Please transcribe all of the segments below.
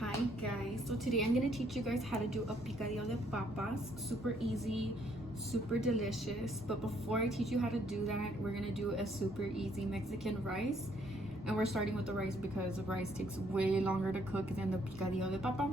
Hi guys, so today I'm going to teach you guys how to do a picadillo de papas. Super easy, super delicious. But before I teach you how to do that, we're going to do a super easy Mexican rice. And we're starting with the rice because the rice takes way longer to cook than the picadillo de papa.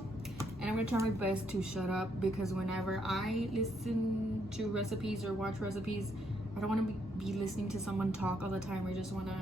And I'm going to try my best to shut up because whenever I listen to recipes or watch recipes, I don't want to be listening to someone talk all the time. I just want to,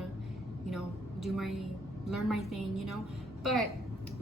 learn my thing. But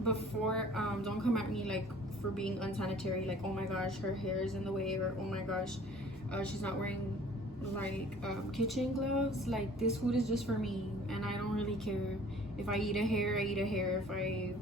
before, don't come at me like for being unsanitary, like, oh my gosh, her hair is in the way, or oh my gosh, she's not wearing like kitchen gloves. Like, this food is just for me, and I don't really care. If I eat a hair, I eat a hair. If I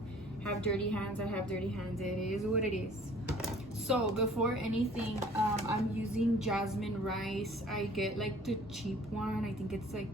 have dirty hands, I have dirty hands. It is what it is. So before anything, I'm using jasmine rice. I get like the cheap one. I think it's like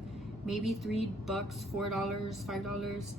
maybe $3, $4, $5.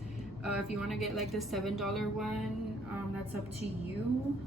If you want to get like the $7 one, that's up to you.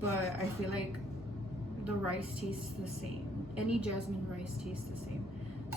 But I feel like the rice tastes the same. Any jasmine rice tastes the same.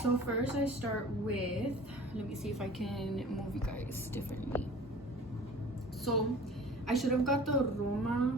So first I start with, let me see if I can move you guys differently. So I should have got the Roma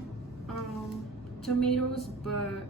tomatoes, but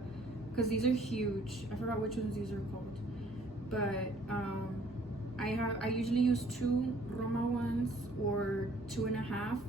because these are huge, I forgot which ones these are called. But I usually use 2 Roma ones or 2.5,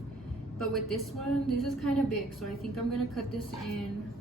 but with this one, this is kind of big, so I think I'm gonna cut this in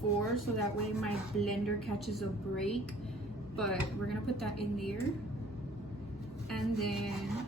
4 so that way my blender catches a break. But we're gonna put that in there, and then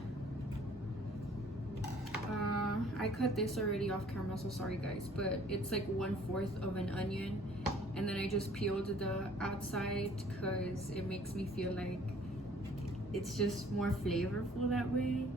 I cut this already off camera, so sorry guys, but it's like 1/4 of an onion, and then I just peeled the outside because it makes me feel like it's just more flavorful that way.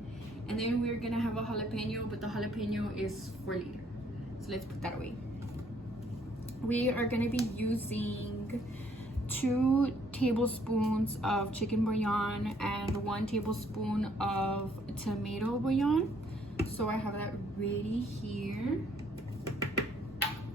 And then we're gonna have a jalapeno, but the jalapeno is 4 liter, so let's put that away. We are gonna be using 2 tablespoons of chicken bouillon and 1 tablespoon of tomato bouillon. So I have that ready here,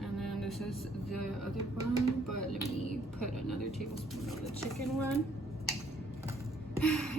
and then this is the other one, but let me put another tablespoon of the chicken one.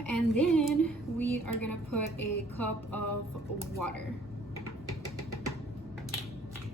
And then we are gonna put a cup of water.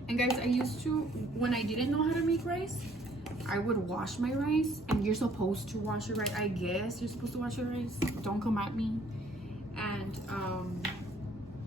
And guys, I used to, when I didn't know how to make rice, I would wash my rice, and you're supposed to wash your rice. I guess you're supposed to wash your rice. Don't come at me. And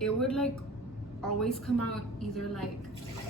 it would like always come out either like,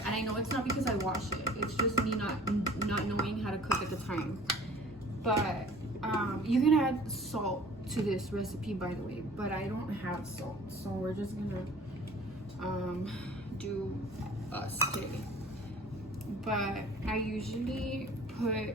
and I know it's not because I wash it, it's just me not knowing how to cook at the time. But you can add salt to this recipe, by the way, but I don't have salt, so we're just gonna do us today. But I usually put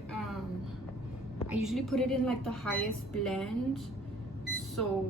it in like the highest blend, so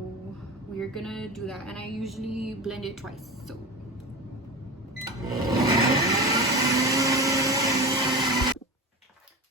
we're gonna do that. And I usually blend it twice, so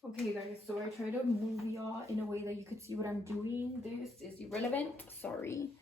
okay guys, so I try to move y'all in a way that you could see what I'm doing. This is irrelevant, sorry.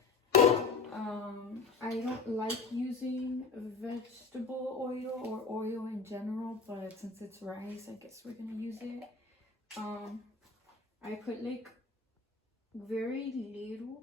I don't like using vegetable oil or oil in general, but since it's rice, I guess we're gonna use it. I put like very little,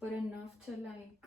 but enough to like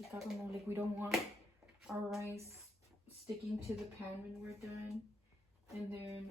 I don't know, like we don't want our rice sticking to the pan when we're done. And then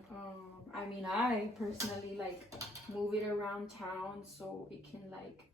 I mean, I personally like move it around town so it can like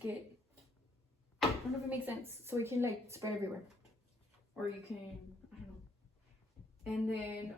get, I don't know if it makes sense, so it can like spread everywhere, or you can, I don't know. And then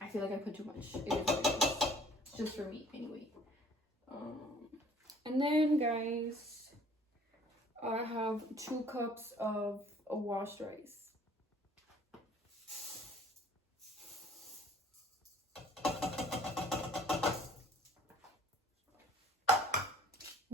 I feel like I put too much. It is what it is. It's just for me anyway. And then guys, I have 2 cups of washed rice.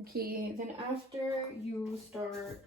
Okay, then after you start,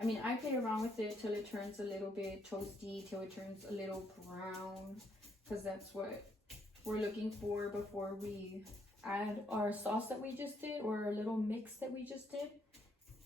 I mean, I play around with it till it turns a little bit toasty, till it turns a little brown, because that's what we're looking for before we add our sauce that we just did, or our little mix that we just did.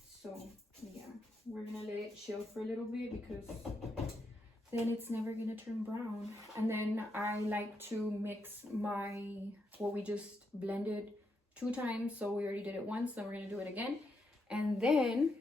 So yeah, we're gonna let it chill for a little bit because then it's never gonna turn brown. And then I like to mix what we just blended 2 times, so we already did it once, so we're gonna do it again. And then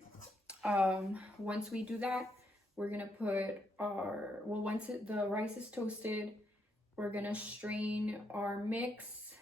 Once we do that, we're gonna put our, well, once the rice is toasted, we're gonna strain our mix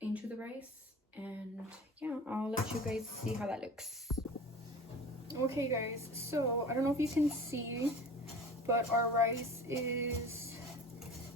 into the rice, and yeah, I'll let you guys see how that looks. Okay guys, so I don't know if you can see, but our rice is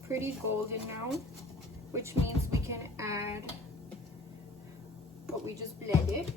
pretty golden now, which means we can add what we just blended.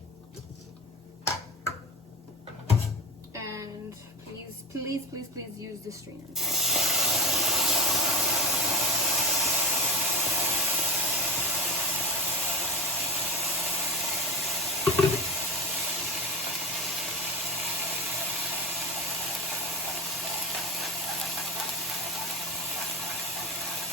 And please, please, please, please use the strainer.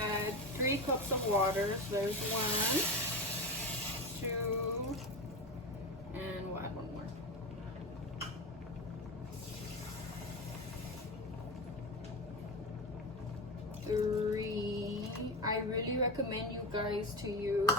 Add 3 cups of water. So there's 1, 2, and we'll add 1 more. 3. I really recommend you guys to use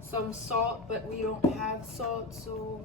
some salt, but we don't have salt, so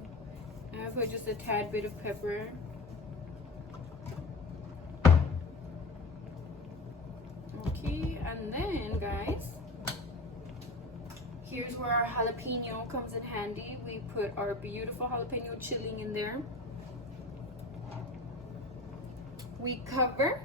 I put just a tad bit of pepper. Okay, and then guys, here's where our jalapeno comes in handy. We put our beautiful jalapeno chilling in there. We cover.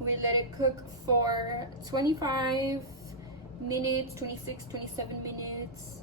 We let it cook for 25 minutes, 26, 27 minutes,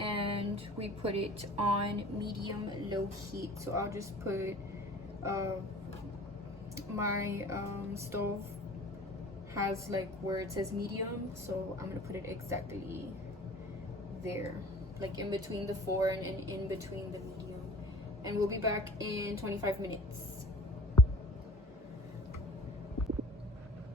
and we put it on medium low heat. So I'll just put my stove has like where it says medium, so I'm gonna put it exactly there, like in between the 4 and in between the medium, and we'll be back in 25 minutes.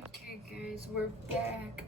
Okay guys, we're back.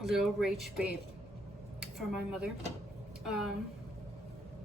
A little rage bait for my mother.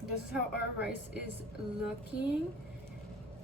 This is how our rice is looking.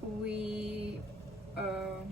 We are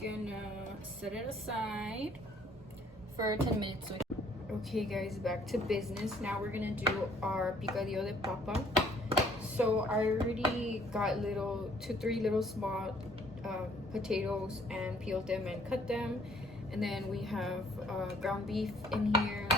gonna set it aside for 10 minutes. Okay guys, back to business. Now we're gonna do our picadillo de papa. So I already got 2 to 3 little small potatoes and peeled them and cut them, and then we have ground beef in here.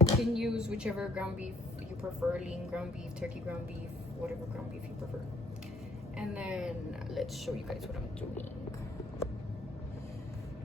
You can use whichever ground beef you prefer, lean ground beef, turkey ground beef, whatever ground beef you prefer. And then let's show you guys what I'm doing.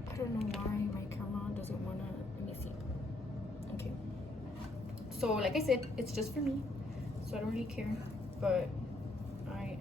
I don't know why my camera doesn't want to, let me see. Okay, so like I said, it's just for me, so I don't really care, but I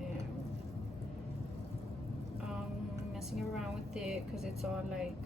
am messing around with it because it's all like,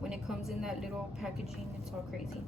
when it comes in that little packaging, it's all crazy.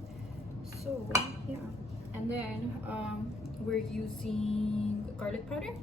So yeah, and then we're using garlic powder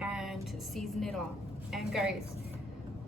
and season it all. And guys,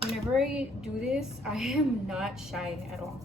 whenever I do this, I am not shy at all,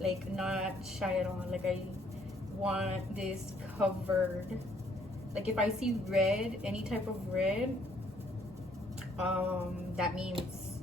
like not shy at all. Like I want this covered. Like if I see red, any type of red, that means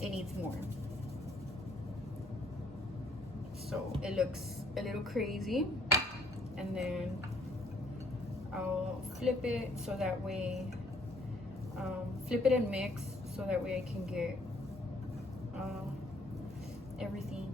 it needs more. So it looks a little crazy, and then I'll flip it so that way, flip it and mix so that way I can get everything.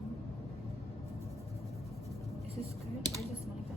Is this good? Why does it smell like that?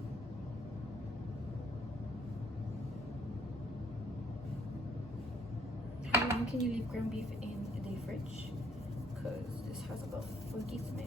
can you leave ground beef in the fridge? Because this has a funky smell.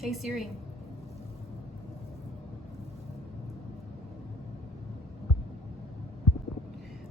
Hey Siri.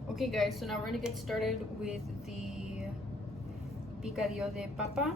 Okay guys, so now we're gonna get started with the picadillo de papa.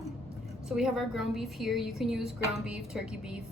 So we have our ground beef here. You can use ground beef, turkey beef,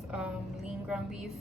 lean ground beef.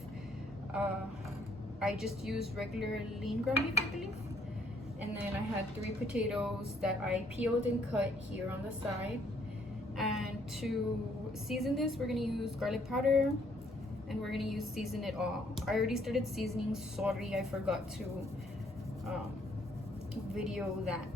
I just used regular lean ground beef, I believe. And then I had 3 potatoes that I peeled and cut here on the side. And to season this, we're gonna use garlic powder, and we're gonna use season it all. I already started seasoning. Sorry, I forgot to video that,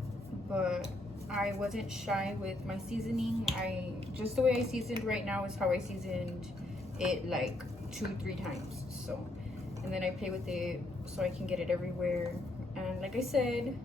but I wasn't shy with my seasoning. Just the way I seasoned right now is how I seasoned it like 2-3 times. So, and then I play with it so I can get it everywhere. And like I said,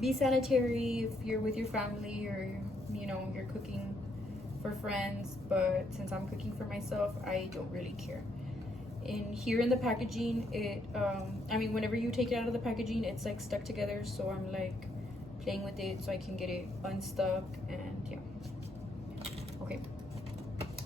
be sanitary if you're with your family, or you know, you're cooking for friends. But since I'm cooking for myself, I don't really care. In here in the packaging, it I mean, whenever you take it out of the packaging, it's like stuck together, so I'm like playing with it so I can get it unstuck. And yeah, okay,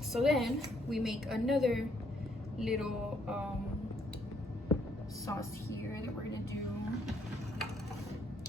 so then we make another little sauce here that we're gonna do.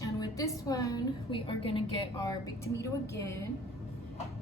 And with this one, we are gonna get our big tomato again,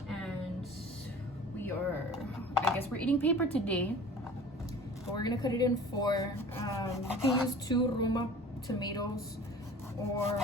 and I guess we're eating paper today. We're gonna cut it in 4. You can use 2 Roma tomatoes, or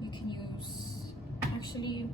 you can use, actually,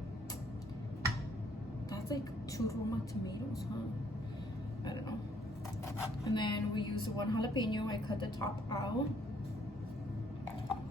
that's like 2 Roma tomatoes, huh? I don't know. And then we use 1 jalapeno. I cut the top out.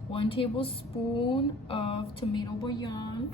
1 tablespoon of tomato bouillon.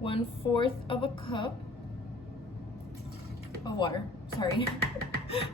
1/4 of a cup of water. Sorry.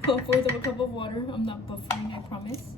1/4 of a cup of water. I'm not buffering, I promise.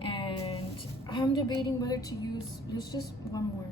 And I'm debating whether to use, let's just 1 more.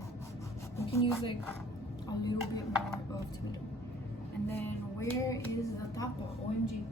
We can use like a little bit more of tomato. And then where is the tapa? OMG.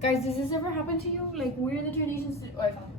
Guys, does this ever happen to you? Like, where the donations? Oh, I found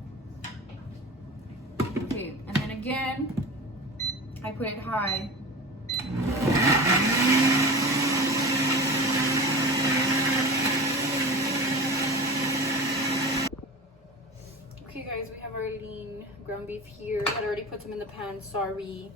it. Okay, and then again, I put it high. Okay guys, we have our lean ground beef here. I already put some in the pan, sorry.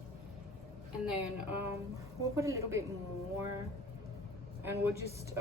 And then we'll put a little bit more, and we'll just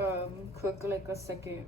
cook like a second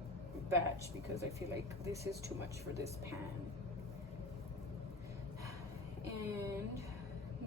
batch because I feel like this is too much for this pan. And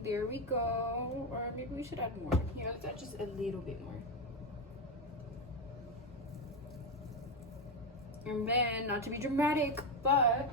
there we go. Or maybe we should add more. Yeah, let's add just a little bit more. And then, not to be dramatic, but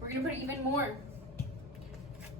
we're gonna put even more,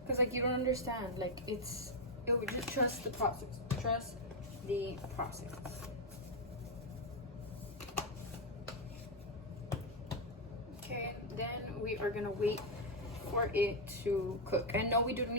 because like you don't understand, like it would just trust the process. Trust the process. Okay, then we are gonna wait for it to cook. And no, we don't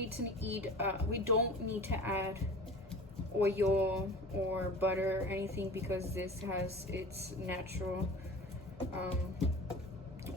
need to add oil or butter or anything, because this has its natural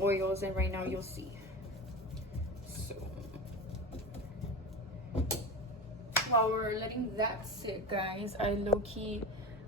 oils, and right now you'll see. So while we're letting that sit, guys, I low-key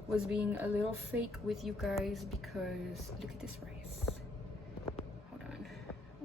was being a little fake with you guys, because look at this rice. Hold on,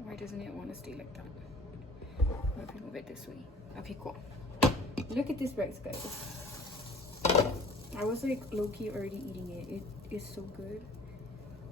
why doesn't it want to stay like that? Let me move it this way. Okay, cool. Look at this rice, guys. I was like low-key already eating it. It is so good.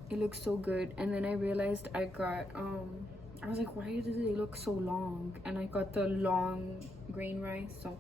It looks so good. And then I realized I got I was like, why does it look so long? And I got the long grain rice. So,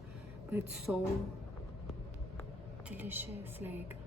but it's so delicious. Like,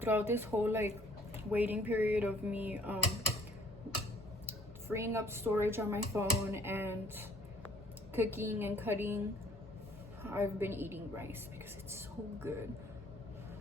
throughout this whole like waiting period of me freeing up storage on my phone and cooking and cutting, I've been eating rice because it's so good.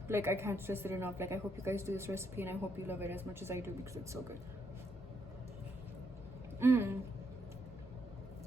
Like, I can't stress it enough. Like, I hope you guys do this recipe and I hope you love it as much as I do because it's so good.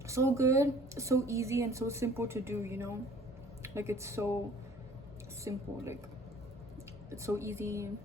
So good, so easy, and so simple to do, you know? Like, it's so simple. Like, it's so easy,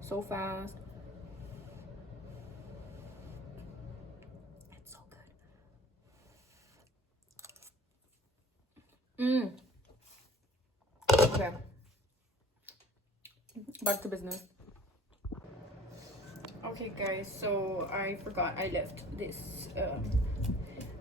so fast. It's so good. Okay, back to business. Okay guys, so I forgot I left this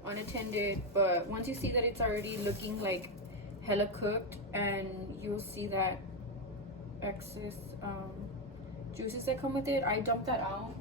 unattended, but once you see that it's already looking like hella cooked, and you'll see that excess juices that come with it, I dump that out.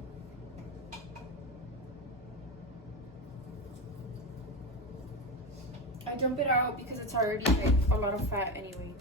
I dump it out because it's already like a lot of fat anyway.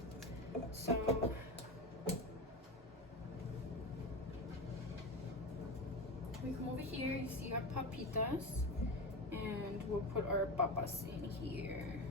So we come over here, you see our papitas, and we'll put our papas in here.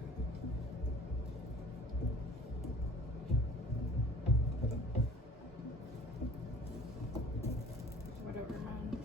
Whatever, man.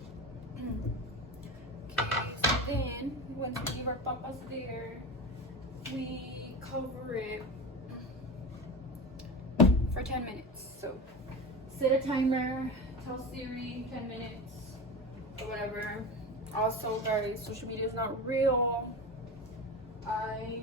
Okay, so then once we leave our papas there, we cover it for 10 minutes. So set a timer, tell Siri 10 minutes or whatever. Also guys, social media is not real. I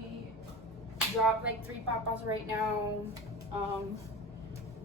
dropped like 3 papas right now.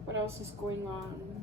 What else is going on?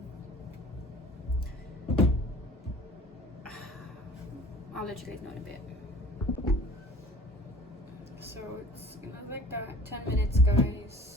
I'll let you guys know in a bit. So it's gonna like that. 10 minutes guys.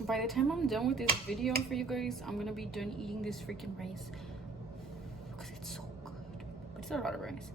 By the time I'm done with this video for you guys, I'm gonna be done eating this freaking rice because it's so good, but it's a lot of rice.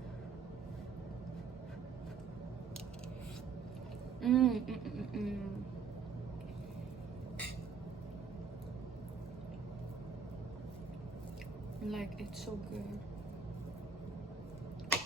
Like, it's so good,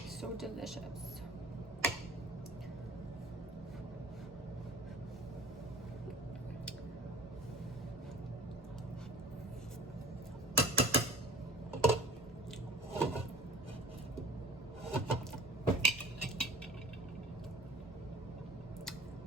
so delicious.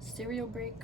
Cereal break.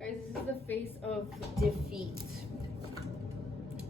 Guys, this is the face of defeat,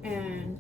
and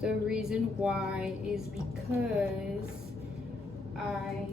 the reason why is because I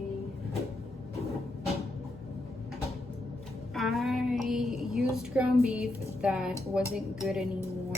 used ground beef that wasn't good anymore.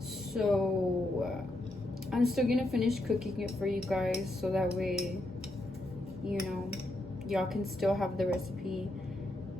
So I'm still gonna finish cooking it for you guys, so that way, you know, y'all can still have the recipe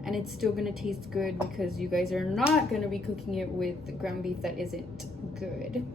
and it's still gonna taste good, because you guys are not gonna be cooking it with ground beef that isn't good.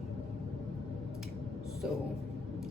So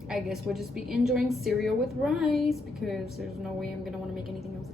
I guess we'll just be enjoying cereal with rice, because there's no way I'm gonna want to make anything else.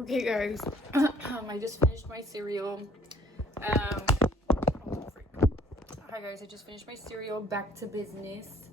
Okay guys, I just finished my cereal. Hi guys, I just finished my cereal. Back to business.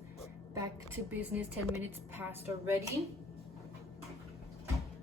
10 minutes passed already.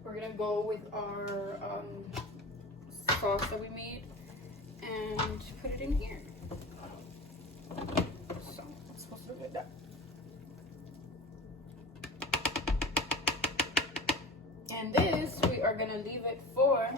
We're gonna go with our sauce that we made and put it in here. So it's supposed to look like that. And this, we are gonna leave it for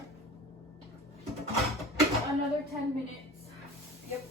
another 10 minutes. Yep.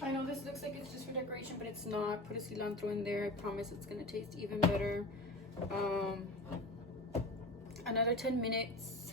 I know this looks like it's just for decoration, but it's not. Put a cilantro in there. I promise it's gonna taste even better. another 10 minutes,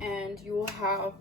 and you will have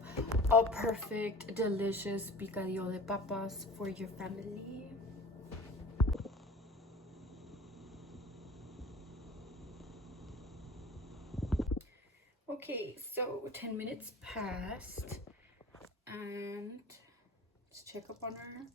a perfect, delicious picadillo de papas for your family. Okay, so 10 minutes passed, and let's check up on our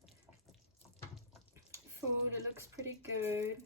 food. It looks pretty good.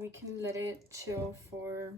We can let it chill for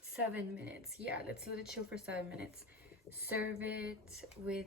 7 minutes. Yeah, let's let it chill for 7 minutes. Serve it with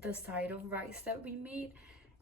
the side of rice that we made,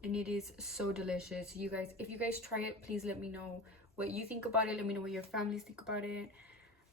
and it is so delicious. You guys, if you guys try it, please let me know what you think about it. Let me know what your families think about it.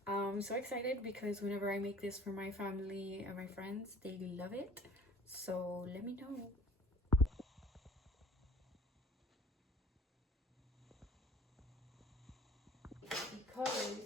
I'm so excited because whenever I make this for my family and my friends, they love it. So let me know. Because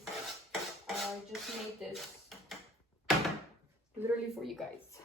I just made this literally for you guys.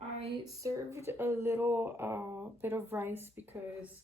I served a little bit of rice because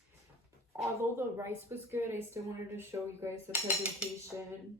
although the rice was good, I still wanted to show you guys the presentation.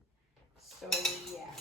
So yeah.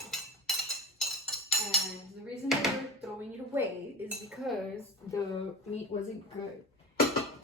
And the reason that we're throwing it away is because the meat wasn't good.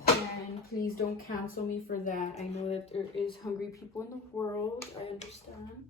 And please don't cancel me for that. I know that there is hungry people in the world. I understand.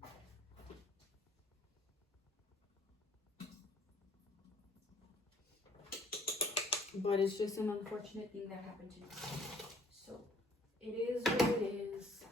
But it's just an unfortunate thing that happened to me. So it is what it is.